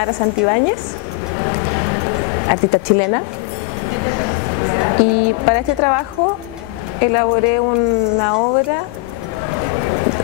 Mara Santibáñez, artista chilena. Y para este trabajo elaboré una obra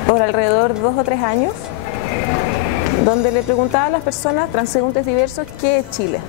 por alrededor de 2 o 3 años, donde le preguntaba a las personas, transeúntes diversos, ¿qué es Chile?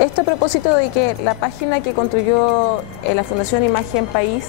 Esto a propósito de que la página que construyó la Fundación Imagen País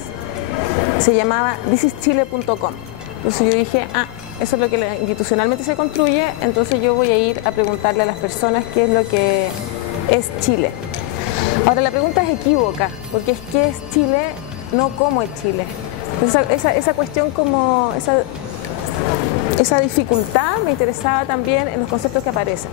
se llamaba thisischile.com. Entonces yo dije, eso es lo que institucionalmente se construye, entonces yo voy a ir a preguntarle a las personas qué es lo que es Chile. Ahora la pregunta es equívoca, porque es ¿qué es Chile? No cómo es Chile. Entonces, esa cuestión como esa dificultad me interesaba también en los conceptos que aparecen.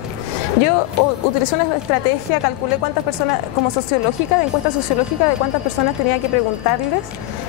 Yo utilicé una estrategia, calculé cuántas personas, como sociológica, de encuesta sociológica, de cuántas personas tenía que preguntarles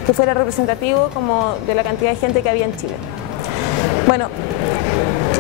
que fuera representativo como de la cantidad de gente que había en Chile. Bueno,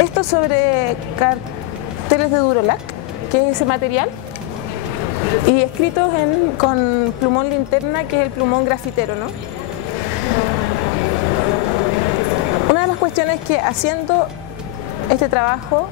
esto sobre carteles de Durolac, que es ese material, y escritos con plumón linterna, que es el plumón grafitero, ¿no? Una de las cuestiones que haciendo este trabajo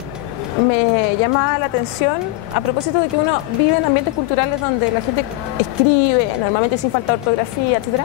me llamaba la atención, a propósito de que uno vive en ambientes culturales donde la gente escribe, normalmente sin falta de ortografía, etc.,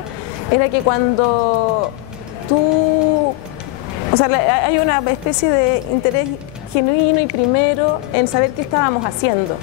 era que cuando hay una especie de interés genuino y primero en saber qué estábamos haciendo,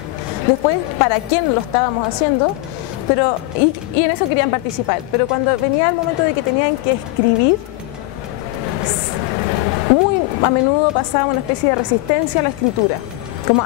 después para quién lo estábamos haciendo, y en eso querían participar, pero cuando venía el momento de que tenían que escribir, muy a menudo pasaba una especie de resistencia a la escritura, como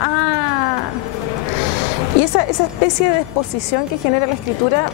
y esa especie de exposición que genera la escritura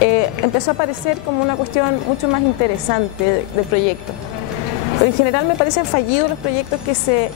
empezó a aparecer como una cuestión mucho más interesante del proyecto. Pero en general me parecen fallidos los proyectos que se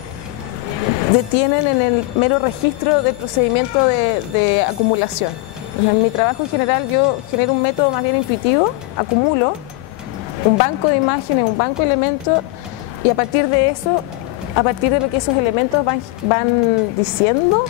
detienen en el mero registro del procedimiento de acumulación. En mi trabajo en general yo genero un método más bien intuitivo, acumulo un banco de imágenes, un banco de elementos, y a partir de eso, a partir de lo que esos elementos van diciendo,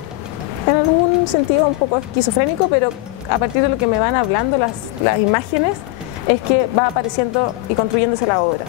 en algún sentido un poco esquizofrénico, pero a partir de lo que me van hablando las imágenes, es que va apareciendo y construyéndose la obra.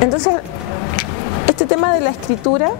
Entonces, este tema de la escritura,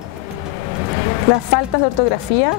las faltas de ortografía,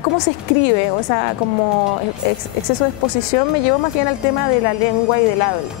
cómo se escribe, o sea, como exceso de exposición, me llevó más bien al tema de la lengua y del habla.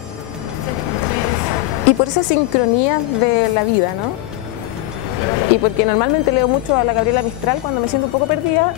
Y por esa sincronía de la vida, ¿no? Y porque normalmente leo mucho a la Gabriela Mistral cuando me siento un poco perdida.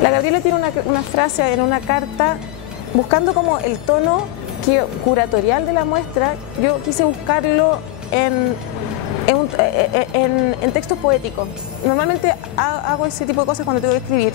La Gabriela tiene una frase en una carta, buscando como el tono curatorial de la muestra, yo quise buscarlo en textos poéticos. Normalmente hago ese tipo de cosas cuando tengo que escribir.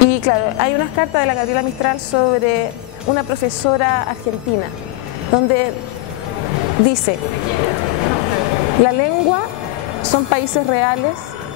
Y claro, hay unas cartas de la Gabriela Mistral sobre una profesora argentina, donde dice: la lengua son países reales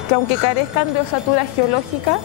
que, aunque carezcan de osatura geológica,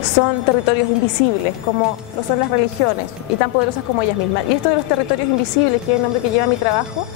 son territorios invisibles, como lo son las religiones, y tan poderosas como ellas mismas. Y esto de los territorios invisibles, que es el nombre que lleva mi trabajo,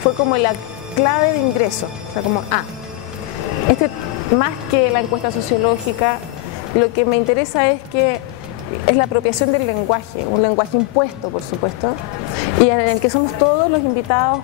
fue como la clave de ingreso. O sea, como, más que la encuesta sociológica, lo que me interesa es la apropiación del lenguaje, un lenguaje impuesto, por supuesto, y en el que somos todos los invitados,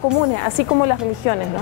comunes, así como las religiones, ¿no?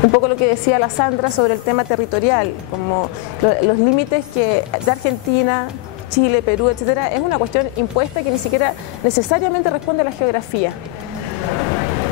Un poco lo que decía la Sandra sobre el tema territorial, como los límites de Argentina, Chile, Perú, etcétera, es una cuestión impuesta que ni siquiera necesariamente responde a la geografía.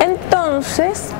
Entonces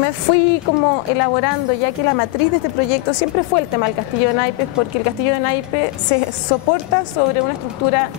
me fui como elaborando, ya que la matriz de este proyecto siempre fue el tema del Castillo de Naipes, porque el Castillo de Naipes se soporta sobre una estructura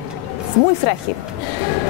muy frágil.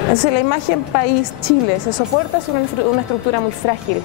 Entonces la imagen país Chile se soporta sobre una estructura muy frágil.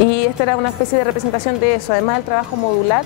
Y esta era una especie de representación de eso. Además, el trabajo modular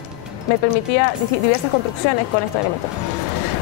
me permitía diversas construcciones con estos elementos.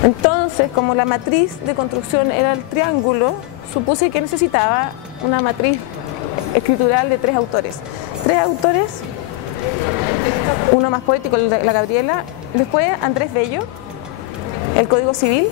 Entonces, como la matriz de construcción era el triángulo, supuse que necesitaba una matriz escritural de 3 autores. 3 autores, uno más poético, la Gabriela, después Andrés Bello, el Código Civil.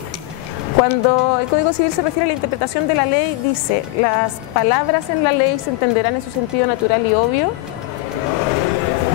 Cuando el Código Civil se refiere a la interpretación de la ley, dice: las palabras en la ley se entenderán en su sentido natural y obvio.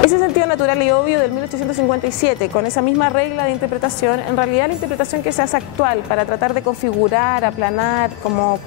Ese sentido natural y obvio del 1857, con esa misma regla de interpretación, en realidad la interpretación que se hace actual para tratar de configurar, aplanar, como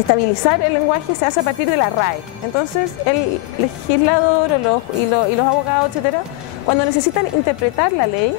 estabilizar el lenguaje se hace a partir de la RAE. Entonces, el legislador y los abogados, etcétera, cuando necesitan interpretar la ley,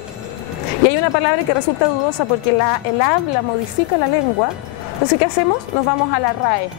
y hay una palabra que resulta dudosa porque el habla modifica la lengua, entonces, ¿qué hacemos? Nos vamos a la RAE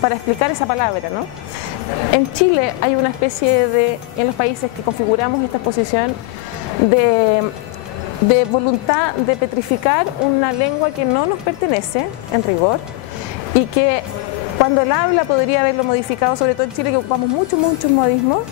para explicar esa palabra, ¿no? En Chile hay una especie de, en los países que configuramos esta posición, de voluntad de petrificar una lengua que no nos pertenece, en rigor, y que cuando el habla podría haberlo modificado, sobre todo en Chile que ocupamos muchos modismos,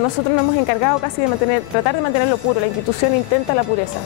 nosotros nos hemos encargado casi de tratar de mantenerlo puro, la institución intenta la pureza.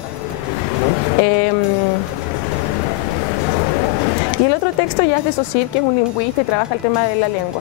Y el otro texto ya es de Saussure, que es un lingüista y trabaja el tema de la lengua.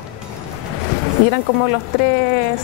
Y eran como los 3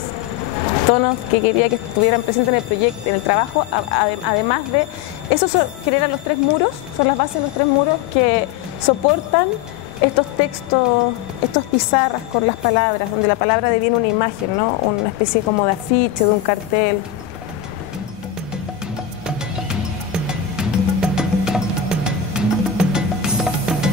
tonos que quería que estuvieran presentes en el proyecto, en el trabajo, además de... Esos generan los 3 muros, son las bases de los 3 muros que soportan estos textos, estos pizarras con las palabras, donde la palabra deviene una imagen, ¿no? Una especie como de afiche, de un cartel.